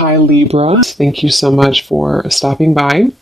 Hi Libra, thank you so much for stopping by.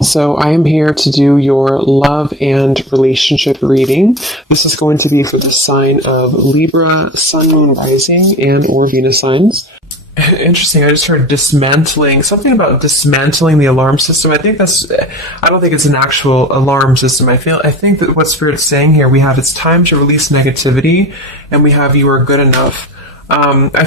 So I am here to do your love and relationship reading. This is going to be for the sign of Libra, Sun, Moon, Rising, and or Venus signs. Interesting, I just heard dismantling, something about dismantling the alarm system. I don't think it's an actual alarm system. I think that what Spirit's saying here, we have it's time to release negativity, and we have you are good enough. I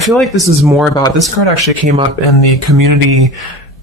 feel like this is more about, this card actually came up in the community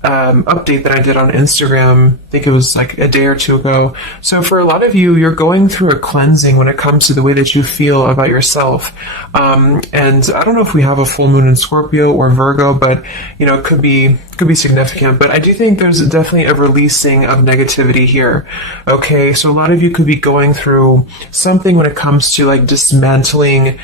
update that I did on Instagram. I think it was like a day or two ago. So for a lot of you, you're going through a cleansing when it comes to the way that you feel about yourself. And I don't know if we have a full moon in Scorpio or Virgo, but you know, it could be significant. But I do think there's definitely a releasing of negativity here. Okay, so a lot of you could be going through something when it comes to like dismantling.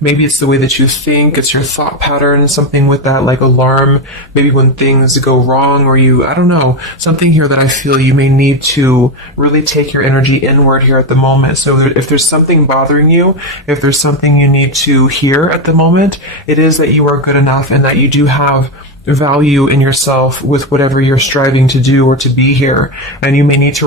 Maybe it's the way that you think, it's your thought pattern, something with that like alarm, maybe when things go wrong, or I don't know, something here that I feel you may need to really take your energy inward here at the moment. So if there's something bothering you, if there's something you need to hear at the moment, it is that you are good enough and that you do have value in yourself with whatever you're striving to do or to be here. And you may need to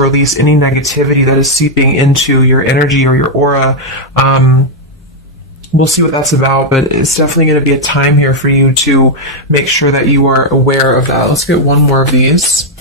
release any negativity that is seeping into your energy or your aura. We'll see what that's about, but it's definitely going to be a time here for you to make sure that you are aware of that. Let's get one more of these.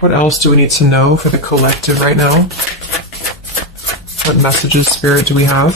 What else do we need to know for the collective right now? What messages, Spirit, do we have?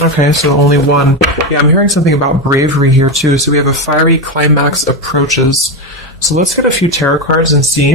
Okay, so only one. Yeah, I'm hearing something about bravery here too. So we have a fiery climax approaches. So let's get a few tarot cards and see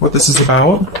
what this is about.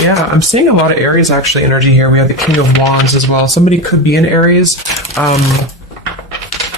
Yeah, I'm seeing a lot of Aries actually energy here. We have the King of Wands as well. Somebody could be in Aries.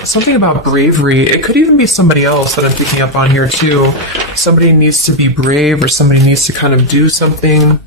Something about bravery. It could even be somebody else that I'm picking up on here too. Somebody needs to be brave, or somebody needs to kind of do something.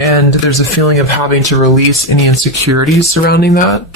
And there's a feeling of having to release any insecurities surrounding that.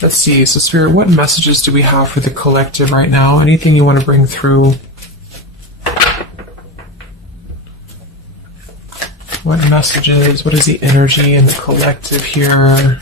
Let's see. So Spirit, what messages do we have for the collective right now? Anything you want to bring through? What messages? What is the energy in the collective here?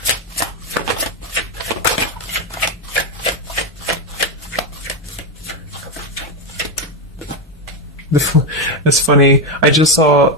It's funny. I just saw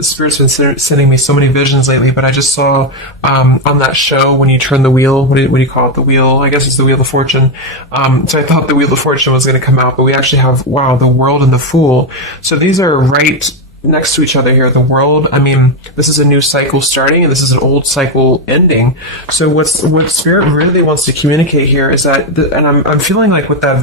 Spirit's been sending me so many visions lately, but I just saw on that show when you turn the wheel, what do you call it? The wheel, I guess it's the Wheel of Fortune. So I thought the Wheel of Fortune was going to come out, but we actually have, wow, the World and the Fool. So these are right next to each other here. The World, I mean, this is a new cycle starting, and this is an old cycle ending. So what Spirit really wants to communicate here is that, and I'm feeling like with that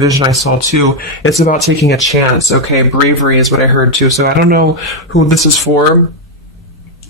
vision I saw too, it's about taking a chance. Okay, bravery is what I heard too. So I don't know who this is for,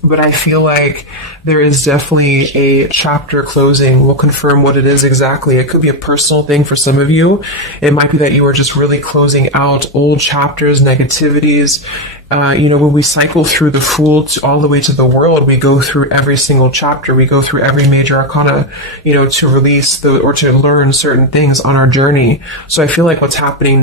but I feel like there is definitely a chapter closing. We'll confirm what it is exactly. It could be a personal thing for some of you. It might be that you are just really closing out old chapters, negativities. When we cycle through the Fool all the way to the World, we go through every single chapter. We go through every major arcana, to release or to learn certain things on our journey. So I feel like what's happening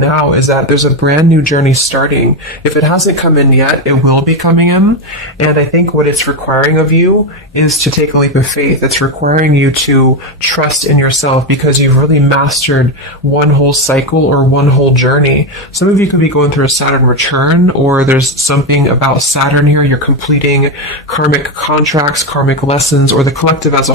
now is that there's a brand new journey starting. If it hasn't come in yet, it will be coming in. And I think what it's requiring of you is to take a leap of faith. It's requiring you to trust in yourself, because you've really mastered one whole cycle or one whole journey. Some of you could be going through a Saturn return, or there's something about Saturn here. You're completing karmic contracts, karmic lessons, or the collective as a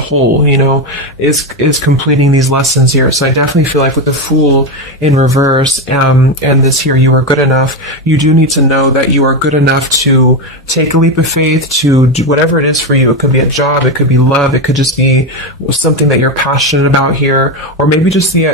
whole, is completing these lessons here. So I definitely feel like with the Fool in reverse, and this here, you are good enough. You do need to know that you are good enough to take a leap of faith, to do whatever it is for you. It could be a job, it could be love, it could just be something that you're passionate about here, or maybe just the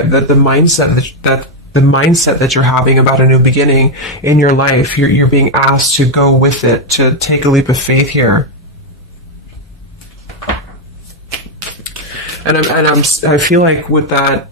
mindset that you're having about a new beginning in your life. You're being asked to go with it, to take a leap of faith here. And I feel like with that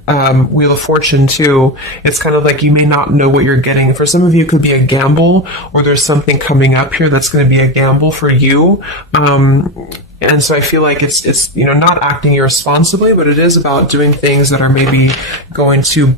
Wheel of Fortune too, it's kind of like you may not know what you're getting. For some of you, it could be a gamble, or there's something coming up here that's going to be a gamble for you. And so I feel like it's not acting irresponsibly, but it is about doing things that are maybe going to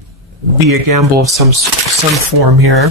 be a gamble of some form here.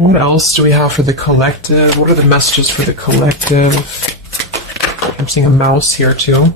What else do we have for the collective? What are the messages for the collective? I'm seeing a mouse here too.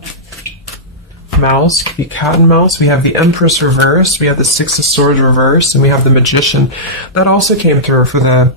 Mouse, could be cat and mouse. We have the Empress reversed, we have the Six of Swords reversed, and we have the Magician. That also came through for the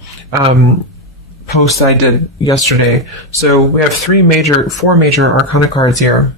post I did yesterday. So we have four major Arcana cards here.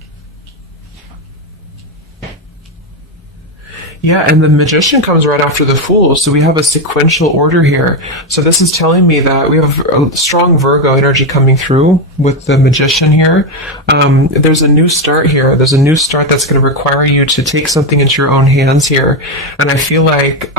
Yeah, and the Magician comes right after the Fool, so we have a sequential order here. So this is telling me that we have a strong Virgo energy coming through with the Magician here. There's a new start here. There's a new start that's going to require you to take something into your own hands here. And I feel like...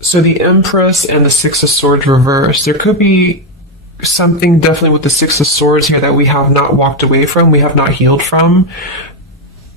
so the Empress and the Six of Swords reversed. There could be something definitely with the Six of Swords here that we have not walked away from, we have not healed from.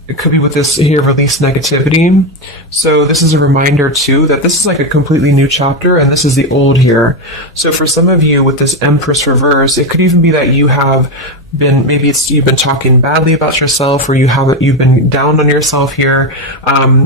It could be with this here, release negativity. So this is a reminder too that this is like a completely new chapter and this is the old here. So for some of you with this Empress reverse, it could even be that you have been, maybe you've been talking badly about yourself, or you've been down on yourself here.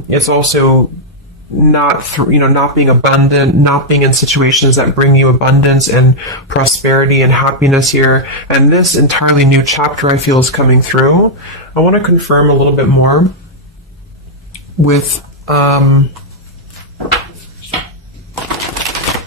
It's also not being abundant, not being in situations that bring you abundance and prosperity and happiness here. And this entirely new chapter I feel is coming through. I want to confirm a little bit more with I'm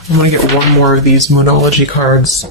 going to get one more of these Moonology cards.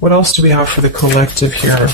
What else do we have for the collective here?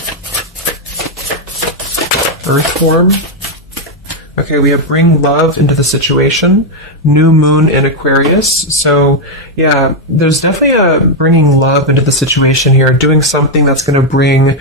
Earth form. Okay, we have bring love into the situation, new moon in Aquarius. So yeah, there's definitely a bringing love into the situation here, doing something that's going to bring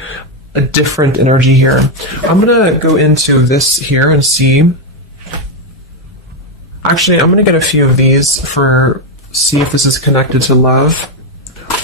a different energy here. I'm going to go into this here and see. Actually, I'm going to get a few of these see if this is connected to love,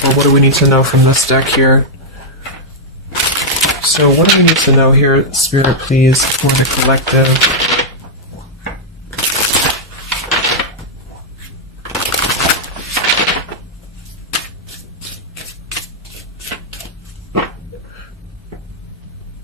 or what do we need to know from this deck here. So what do we need to know here, Spirit, please, for the collective?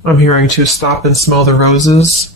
I'm hearing to stop and smell the roses.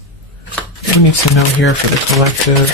What do we need to know here for the collective?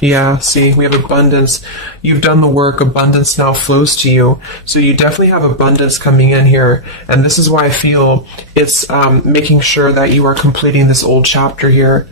Yeah, see, we have abundance. You've done the work, abundance now flows to you. So you definitely have abundance coming in here. And this is why I feel it's making sure that you are completing this old chapter here.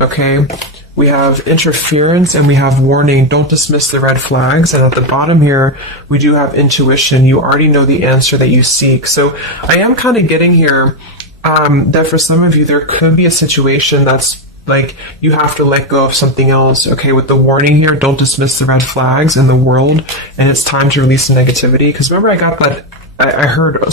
Okay? We have interference and we have warning. Don't dismiss the red flags. And at the bottom here, we do have intuition. You already know the answer that you seek. So I am kind of getting here that for some of you, there could be a situation that's like you have to let go of something else. Okay, with the warning here, don't dismiss the red flags in the world. And it's time to release the negativity. Because remember, I got that. I heard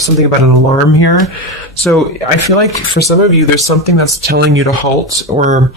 something about an alarm here. So I feel like for some of you, there's something that's telling you to halt, or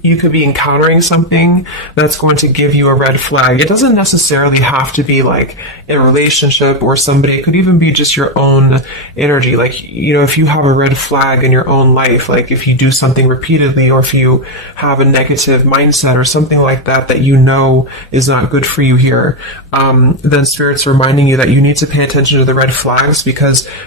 you could be encountering something that's going to give you a red flag. It doesn't necessarily have to be like a relationship or somebody. It could even be just your own energy. Like, you know, if you have a red flag in your own life, like if you do something repeatedly, or if you have a negative mindset or something like that that you know is not good for you here, then Spirit's reminding you that you need to pay attention to the red flags, because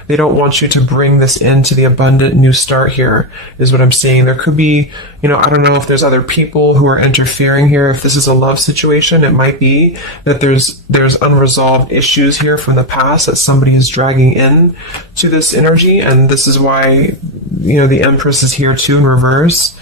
they don't want you to bring this into the abundant new start here, is what I'm seeing. There could be, you know, I don't know if there's other people who are interfering here. If this is a love situation, it might be that there's unresolved issues here from the past that somebody is dragging in to this energy, and this is why, you know, the Empress is here too in reverse.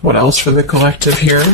What else for the collective here?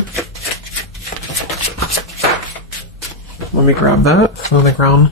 Let me grab that on the ground.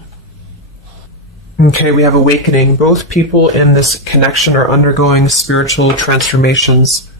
Okay, we have awakening. Both people in this connection are undergoing spiritual transformations.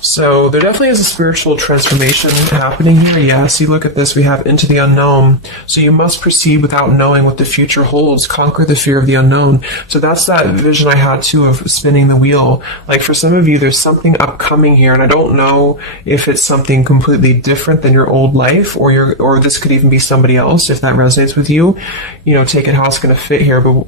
So there definitely is a spiritual transformation happening here. Yeah, see, look at this. We have into the unknown. So you must proceed without knowing what the future holds. Conquer the fear of the unknown. So that's that vision I had too of spinning the wheel. Like for some of you, there's something upcoming here, and I don't know if it's something completely different than your old life, or this could even be somebody else. If that resonates with you, you know, take it how it's going to fit here. But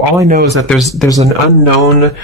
all I know is that there's an unknown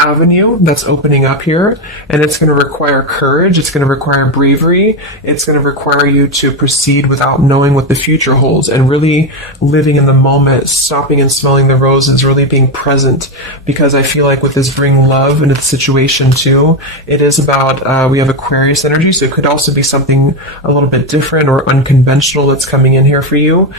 avenue that's opening up here, and it's going to require courage, it's going to require bravery, it's going to require you to proceed without knowing what the future holds, and really living in the moment, stopping and smelling the roses, really being present. Because I feel like with this bring love into the situation too, it is about, we have Aquarius energy, so it could also be something a little bit different or unconventional that's coming in here for you,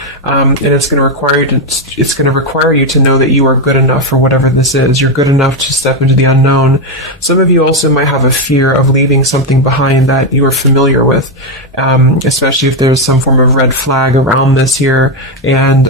and it's going to require you to know that you are good enough for whatever this is. You're good enough to step into the unknown. Some of you also might have a fear of leaving something behind that you are familiar with, especially if there's some form of red flag around this here, and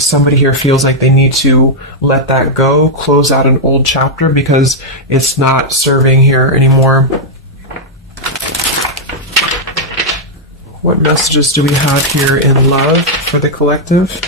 somebody here feels like they need to let that go, close out an old chapter because it's not serving here anymore. What messages do we have here in love for the collective?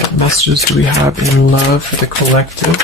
What messages do we have in love for the collective?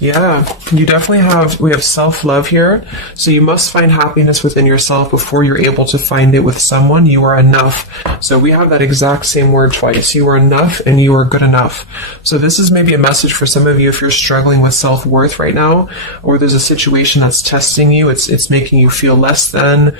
Yeah, you definitely we have self-love here. So you must find happiness within yourself before you're able to find it with someone. You are enough. So we have that exact same word twice. You are enough and you are good enough. So this is maybe a message for some of you if you're struggling with self-worth right now, or there's a situation that's testing you. It's making you feel less than,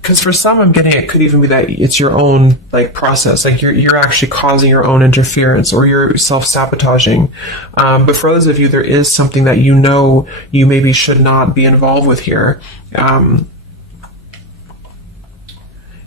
because for some, I'm getting it could even be that it's your own process, you're actually causing your own interference, or you're self-sabotaging. But for others of you, there is something that you know you maybe should not be involved with here. And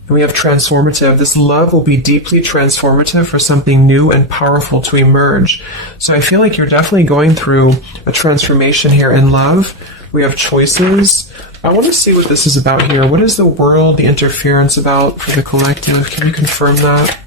we have transformative. This love will be deeply transformative for something new and powerful to emerge. So I feel like you're definitely going through a transformation here in love. We have choices. I want to see what this is about here. What is the world, the interference about for the collective? Can you confirm that?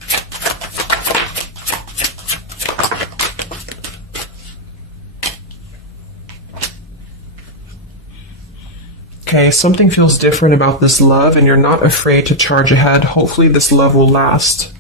Okay, something feels different about this love, and you're not afraid to charge ahead. Hopefully this love will last.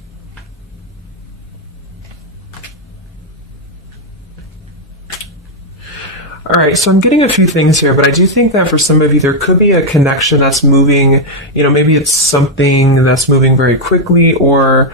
All right, so I'm getting a few things here, but I do think that for some of you, there could be a connection that's moving, maybe it's something that's moving very quickly, or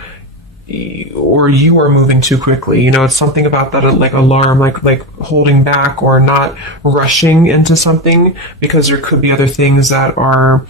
you are moving too quickly. It's something about that, alarm, like holding back or not rushing into something, because there could be other things that are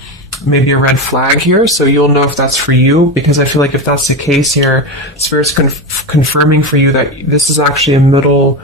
maybe a red flag here. So you'll know if that's for you, because I feel like if that's the case here, Spirit's confirming for you that this is actually a middle,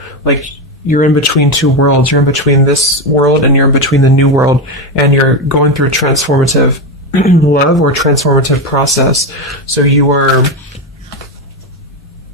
you're in between two worlds. You're in between this world and you're in between the new world, and you're going through a transformative love or transformative process. So you are,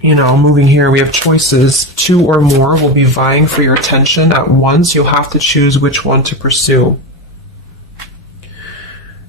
moving here. We have choices. Two or more will be vying for your attention at once. You'll have to choose which one to pursue.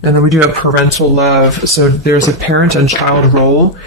And then we do have parental love. So there's a parent and child role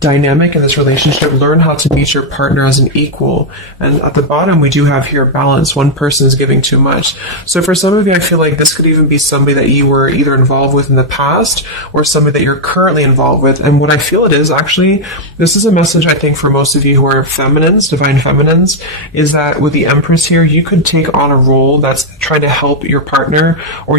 dynamic in this relationship. Learn how to meet your partner as an equal. And at the bottom, we do have here balance. One person is giving too much. So for some of you, I feel like this could even be somebody that you were either involved with in the past or somebody that you're currently involved with. And what I feel it is, actually, this is a message, I think, for most of you who are feminines, divine feminines, is that with the Empress here, you could take on a role that's trying to help your partner, or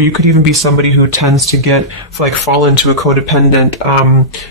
you could even be somebody who tends to fall into a codependent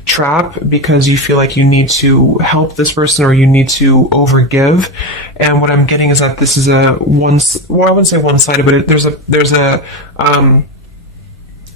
trap because you feel like you need to help this person or you need to overgive. And what I'm getting is that this is I wouldn't say one-sided, but there's a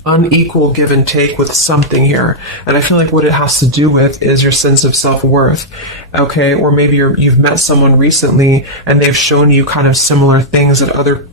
unequal give and take with something here. And I feel like what it has to do with is your sense of self-worth. Okay, or maybe you've met someone recently and they've shown you kind of similar things that other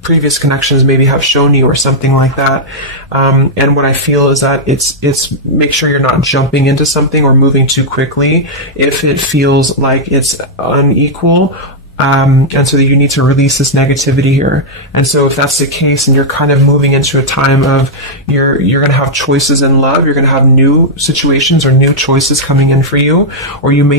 previous connections maybe have shown you, or something like that. And what I feel is that it's make sure you're not jumping into something or moving too quickly if it feels like it's unequal. And so that you need to release this negativity here. And so if that's the case and you're kind of moving into a time of you're going to have choices in love, you're going to have new situations or new choices coming in for you, or you may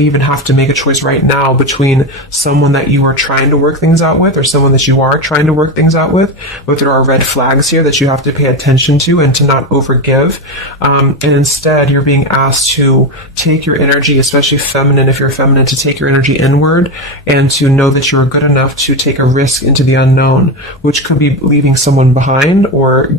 even have to make a choice right now between someone that you are trying to work things out with or someone that you are trying to work things out with. But there are red flags here that you have to pay attention to and to not overgive. And instead, you're being asked to take your energy, especially feminine, if you're feminine, to take your energy inward and to know that you're good enough to take a risk into the unknown, which could be leaving someone behind or,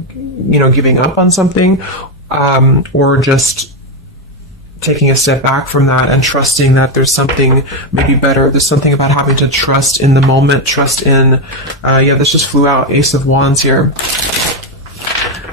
giving up on something, or just taking a step back from that and trusting that there's something maybe better. There's something about having to trust in the moment, trust in, this just flew out, Ace of Wands here.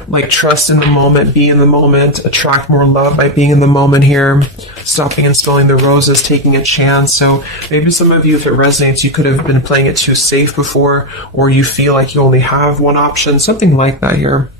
Like, trust in the moment, be in the moment, attract more love by being in the moment here, stopping and smelling the roses, taking a chance. So maybe some of you, if it resonates, you could have been playing it too safe before, or you feel like you only have one option, something like that here.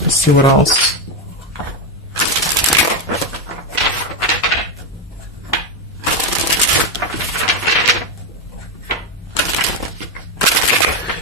Let's see what else.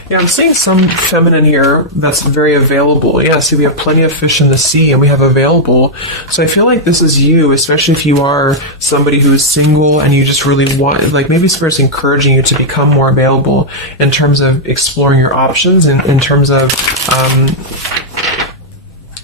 Yeah, I'm seeing some feminine here that's very available. Yeah, see, we have plenty of fish in the sea, and we have available. So I feel like this is you, especially if you are somebody who is single and you just really want, like, maybe Spirit's encouraging you to become more available in terms of exploring your options and in terms of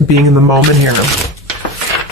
being in the moment here.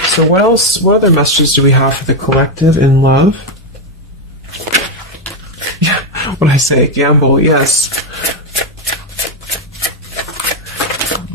So what else, what other messages do we have for the collective in love? Yeah, what did I say? Gamble, yes.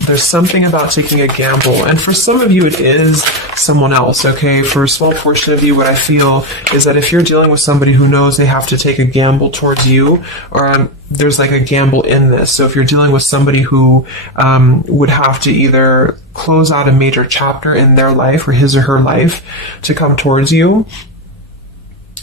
There's something about taking a gamble, and for some of you it is someone else, okay? For a small portion of you, what I feel is that if you're dealing with somebody who knows they have to take a gamble towards you, or there's like a gamble in this. So if you're dealing with somebody who would have to either close out a major chapter in their life or his or her life to come towards you,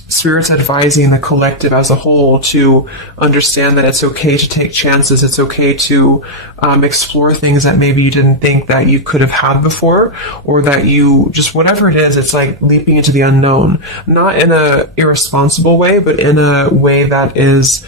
Spirit's advising the collective as a whole to understand that it's okay to take chances. It's okay to explore things that maybe you didn't think that you could have had before, or that you just, whatever it is, it's like leaping into the unknown. Not in a irresponsible way, but in a way that is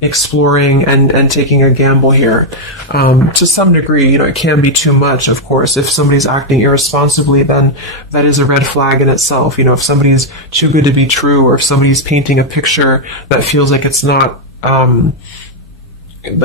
exploring and taking a gamble here. To some degree, you know, it can be too much, of course. If somebody's acting irresponsibly, then that is a red flag in itself. You know, if somebody's too good to be true, or if somebody's painting a picture that feels like it's not, like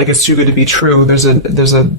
it's too good to be true, there's a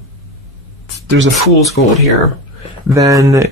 fool's gold here, then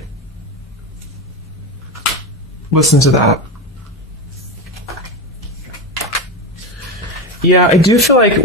listen to that. Yeah, I do feel like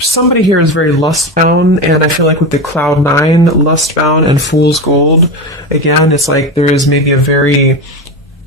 somebody here is very lust-bound, and I feel like with the Cloud 9, lust-bound and Fool's Gold, again, it's like there is maybe a very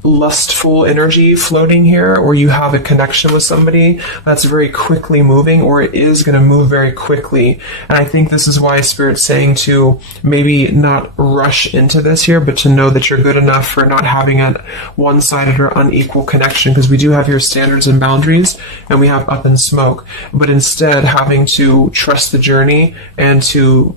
lustful energy floating here, or you have a connection with somebody that's very quickly moving, or it is going to move very quickly. And I think this is why Spirit's saying to maybe not rush into this here, but to know that you're good enough for not having a one-sided or unequal connection, because we do have your standards and boundaries, and we have up in smoke, but instead having to trust the journey and to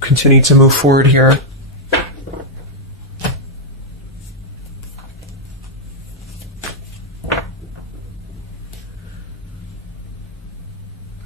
continue to move forward here.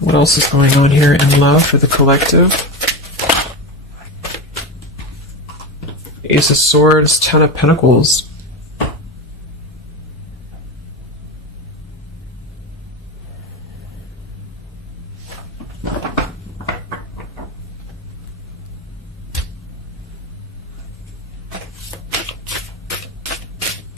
What else is going on here in love for the collective? Ace of Swords, Ten of Pentacles.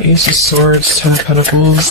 Ace of Swords, Ten of Pentacles.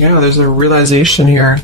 Yeah, there's a realization here.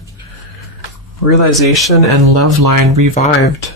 Realization and love line revived.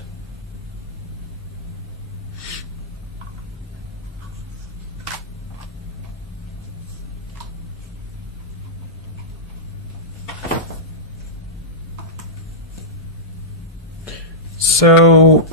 So,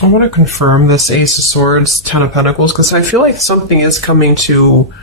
I want to confirm this Ace of Swords, Ten of Pentacles, because I feel like something is coming to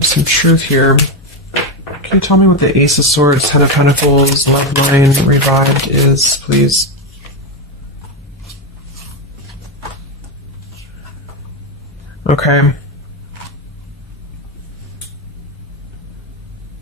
some truth here. Can you tell me what the Ace of Swords, Ten of Pentacles, love line revived is, please? Okay.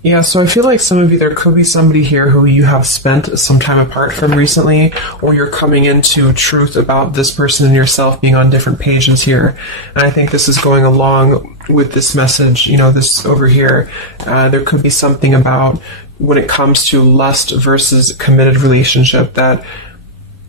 Yeah, so I feel like some of you, there could be somebody here who you have spent some time apart from recently, or you're coming into truth about this person and yourself being on different pages here. And I think this is going along with this message, you know, this over here. There could be something about when it comes to lust versus committed relationship, that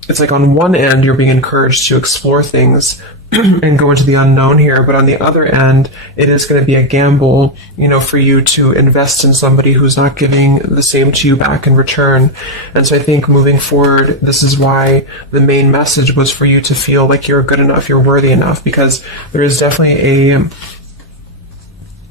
it's like on one end you're being encouraged to explore things, and go into the unknown here. But on the other end, it is going to be a gamble, for you to invest in somebody who's not giving the same to you back in return. And so I think moving forward, this is why the main message was for you to feel like you're good enough, you're worthy enough, because there is definitely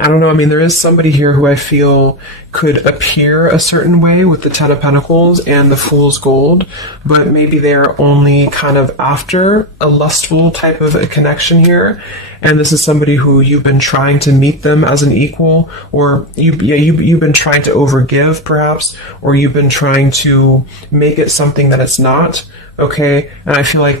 I don't know, there is somebody here who I feel could appear a certain way with the Ten of Pentacles and the Fool's Gold, but maybe they're only kind of after a lustful type of a connection here. And this is somebody who you've been trying to meet them as an equal, or you've been trying to overgive perhaps, or you've been trying to make it something that it's not. Okay, and I feel like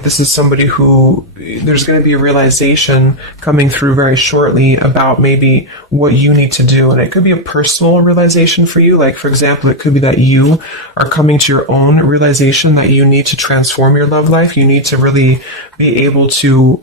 this is somebody who there's going to be a realization coming through very shortly about maybe what you need to do. And it could be a personal realization for you. Like, for example, it could be that you are coming to your own realization that you need to transform your love life. You need to really be able to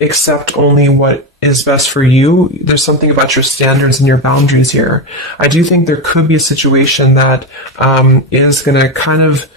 accept only what is best for you. There's something about your standards and your boundaries here. I do think there could be a situation that is going to kind of,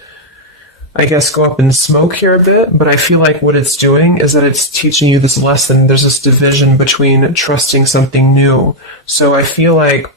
I guess, go up in smoke here a bit, but I feel like what it's doing is that it's teaching you this lesson. There's this division between trusting something new. So I feel like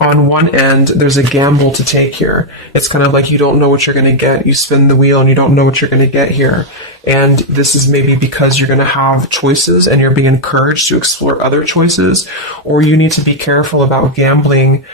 on one end, there's a gamble to take here. It's kind of like you don't know what you're going to get. You spin the wheel and you don't know what you're going to get here. And this is maybe because you're going to have choices and you're being encouraged to explore other choices, or you need to be careful about gambling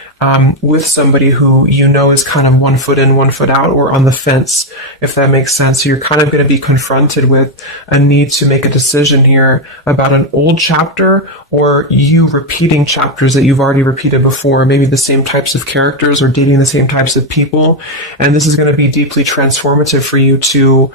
with somebody who is kind of 1 foot in, 1 foot out, or on the fence, if that makes sense. So you're kind of going to be confronted with a need to make a decision here about an old chapter, or you repeating chapters that you've already repeated before, maybe the same types of characters or dating the same types of people. And this is going to be deeply transformative for you to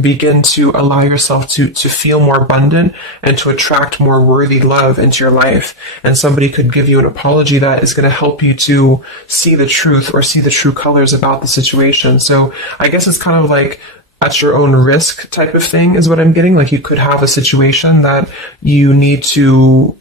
begin to allow yourself to feel more abundant and to attract more worthy love into your life. And somebody could give you an apology that is going to help you to see the truth or see the true colors about the situation. So I guess it's kind of like at your own risk type of thing is what I'm getting. Like, you could have a situation that you need to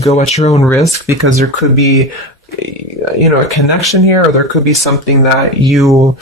go at your own risk because there could be a connection here, or there could be something that you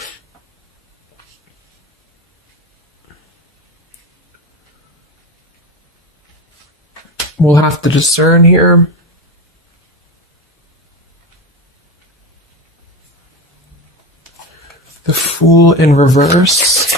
will have to discern here. The Fool in reverse.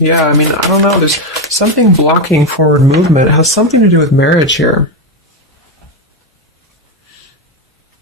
Yeah, I don't know. There's something blocking forward movement. It has something to do with marriage here.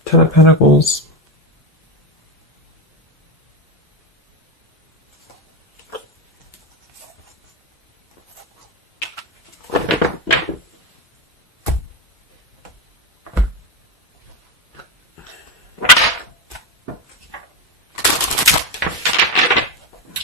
Ten of Pentacles.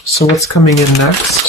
So what's coming in next?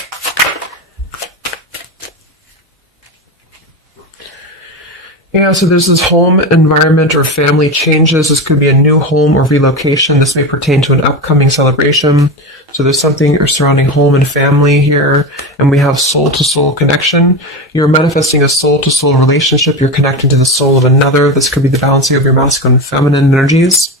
Yeah, so there's this home environment or family changes. This could be a new home or relocation. This may pertain to an upcoming celebration. So there's something surrounding home and family here. And we have soul-to-soul connection. You're manifesting a soul-to-soul relationship. You're connecting to the soul of another. This could be the balancing of your masculine and feminine energies.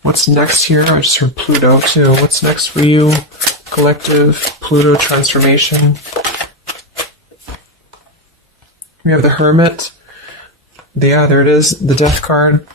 What's next here? I just heard Pluto too. What's next for you? Collective, Pluto transformation. We have the Hermit. Yeah, there it is. The Death card.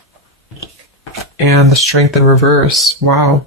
And the Strength in reverse. Wow.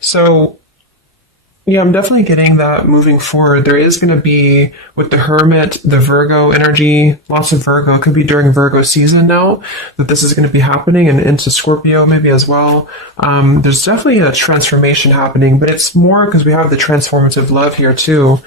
So, yeah, I'm definitely getting that moving forward. There is going to be, with the Hermit, the Virgo energy, lots of Virgo. It could be during Virgo season now that this is going to be happening, and into Scorpio maybe as well. There's definitely a transformation happening, but it's more because we have the transformative love here too.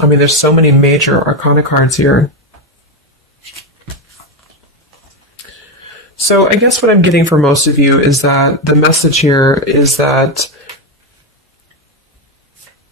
There's so many major arcana cards here. So I guess what I'm getting for most of you is that the message here is that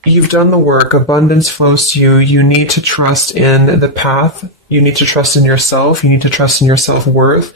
you've done the work, abundance flows to you, you need to trust in the path, you need to trust in yourself, you need to trust in your self-worth.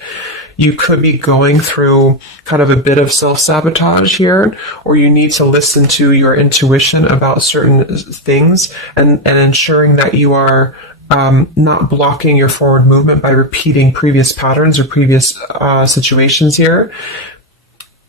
You could be going through kind of a bit of self-sabotage here, or you need to listen to your intuition about certain things and ensuring that you are not blocking your forward movement by repeating previous patterns or previous situations here.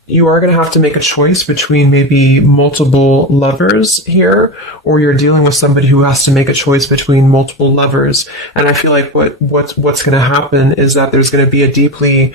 You are going to have to make a choice between maybe multiple lovers here, or you're dealing with somebody who has to make a choice between multiple lovers. And I feel like what's going to happen is that there's going to be a deeply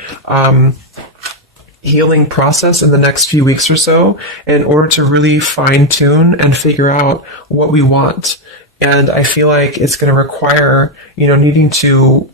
healing process in the next few weeks or so in order to really fine tune and figure out what we want. And I feel like it's going to require, needing to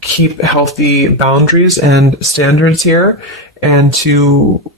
keep healthy boundaries and standards here, and to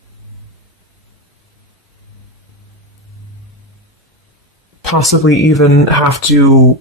possibly even have to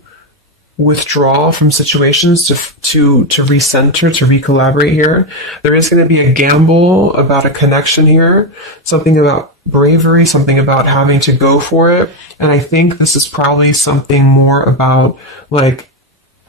withdraw from situations to recenter, to recollaborate here. There is going to be a gamble about a connection here, something about bravery, something about having to go for it. And I think this is probably something more about, like,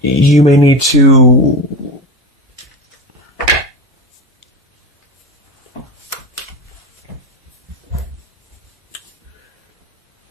you may need to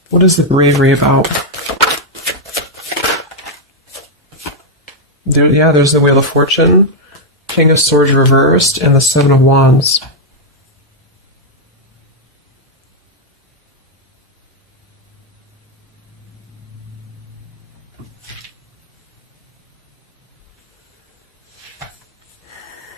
what is the bravery about? There's the Wheel of Fortune, King of Swords reversed, and the Seven of Wands.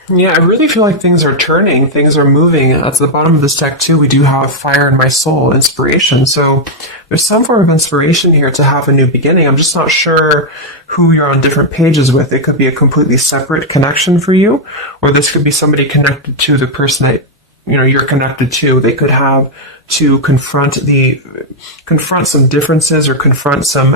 Yeah, I really feel like things are turning, things are moving. At the bottom of this deck, too, we do have Fire in My Soul, inspiration. So there's some form of inspiration here to have a new beginning. I'm just not sure who you're on different pages with. It could be a completely separate connection for you, or this could be somebody connected to the person that you're connected to. They could have to confront some differences or confront some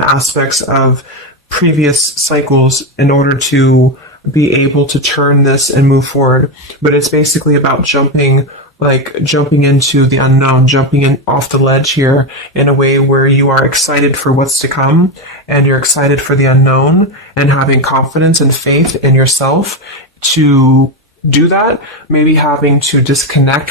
aspects of previous cycles in order to be able to turn this and move forward. But it's basically about jumping into the unknown, jumping in off the ledge here in a way where you are excited for what's to come, and you're excited for the unknown, and having confidence and faith in yourself to do that. Maybe having to disconnect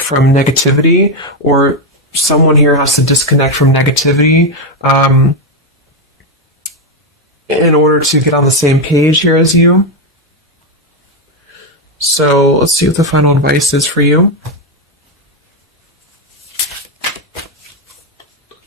from negativity, or someone here has to disconnect from negativity in order to get on the same page here as you. So let's see what the final advice is for you.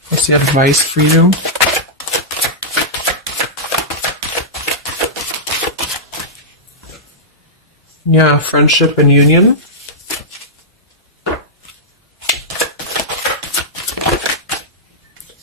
What's the advice for you? Yeah, friendship and union.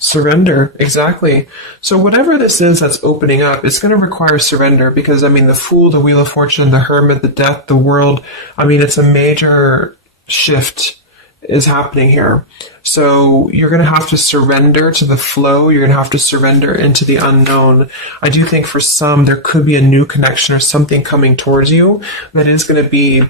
Surrender, exactly. So whatever this is that's opening up, it's going to require surrender, because, the Fool, the Wheel of Fortune, the Hermit, the Death, the World, it's a major shift is happening here. So you're going to have to surrender to the flow. You're going to have to surrender into the unknown. I do think for some, there could be a new connection or something coming towards you that is going to be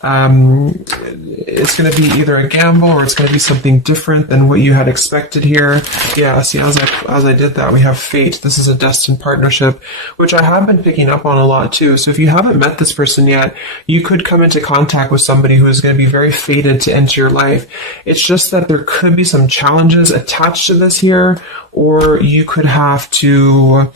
it's going to be either a gamble, or it's going to be something different than what you had expected here. Yeah, see, as I did that, we have fate. This is a destined partnership, which I have been picking up on a lot too. So if you haven't met this person yet, you could come into contact with somebody who is going to be very fated to enter your life. It's just that there could be some challenges attached to this here, or you could have to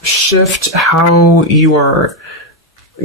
shift how you are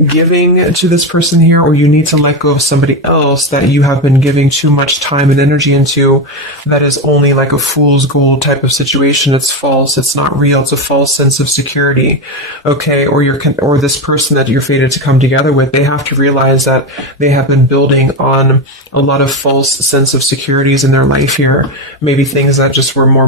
giving to this person here, or you need to let go of somebody else that you have been giving too much time and energy into, that is only like a fool's gold type of situation. It's false, it's not real, it's a false sense of security. Okay, or this person that you're fated to come together with, they have to realize that they have been building on a lot of false sense of securities in their life here. Maybe things that just were more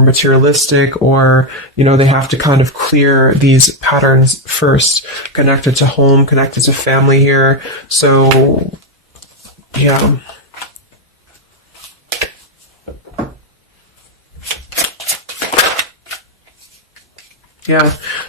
materialistic, or they have to kind of clear these patterns first, connected to home, connected to family here. So yeah,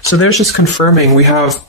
So there's just confirming. We have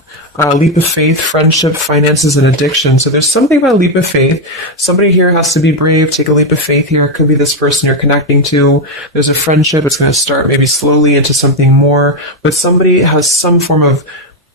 leap of faith, friendship, finances, and addiction. So there's something about a leap of faith. Somebody here has to be brave, take a leap of faith here. It could be this person you're connecting to. There's a friendship. It's going to start maybe slowly into something more, but somebody has some form of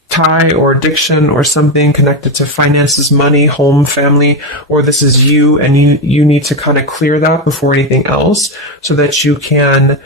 tie or addiction or something connected to finances, money, home, family, or this is you, and you need to kind of clear that before anything else so that you can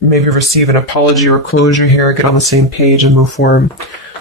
maybe receive an apology or closure here, get on the same page and move forward.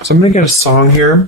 So I'm going to get a song here.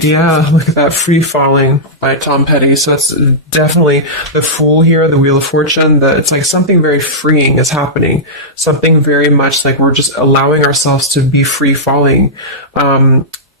Yeah, look at that, Free Falling by Tom Petty. So that's definitely the Fool here, the Wheel of Fortune. It's like something very freeing is happening. Something very much like we're just allowing ourselves to be free falling.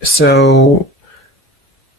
So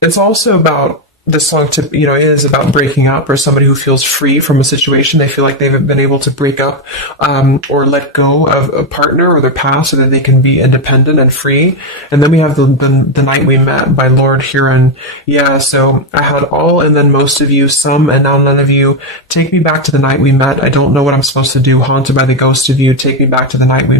it's also about this song is about breaking up, or somebody who feels free from a situation. They feel like they've been able to break up or let go of a partner or their past so that they can be independent and free. And then we have the Night We Met by Lord Huron. Yeah, so I had all and then most of you, some and now none of you. Take me back to the night we met. I don't know what I'm supposed to do. Haunted by the ghost of you. Take me back to the night we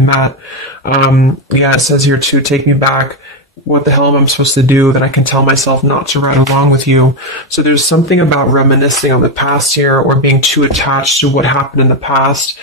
met. Yeah, it says here too, take me back. What the hell am I supposed to do that I can tell myself not to ride along with you? So there's something about reminiscing on the past here, or being too attached to what happened in the past.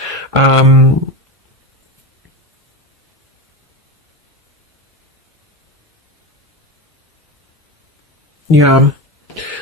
Yeah.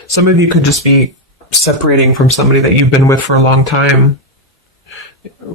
Some of you could just be separating from somebody that you've been with for a long time.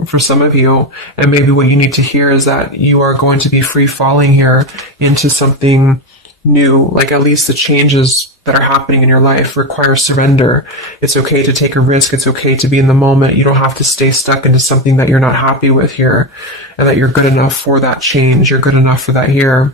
For some of you, and maybe what you need to hear is that you are going to be free falling here into something new. Like, at least the changes that are happening in your life require surrender. It's okay to take a risk. It's okay to be in the moment. You don't have to stay stuck into something that you're not happy with here, and that you're good enough for that change. You're good enough for that here.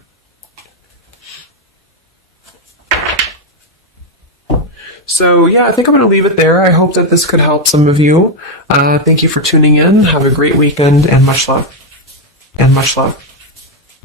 So yeah, I think I'm going to leave it there. I hope that this could help some of you. Thank you for tuning in. Have a great weekend, and much love. And much love.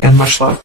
And much love.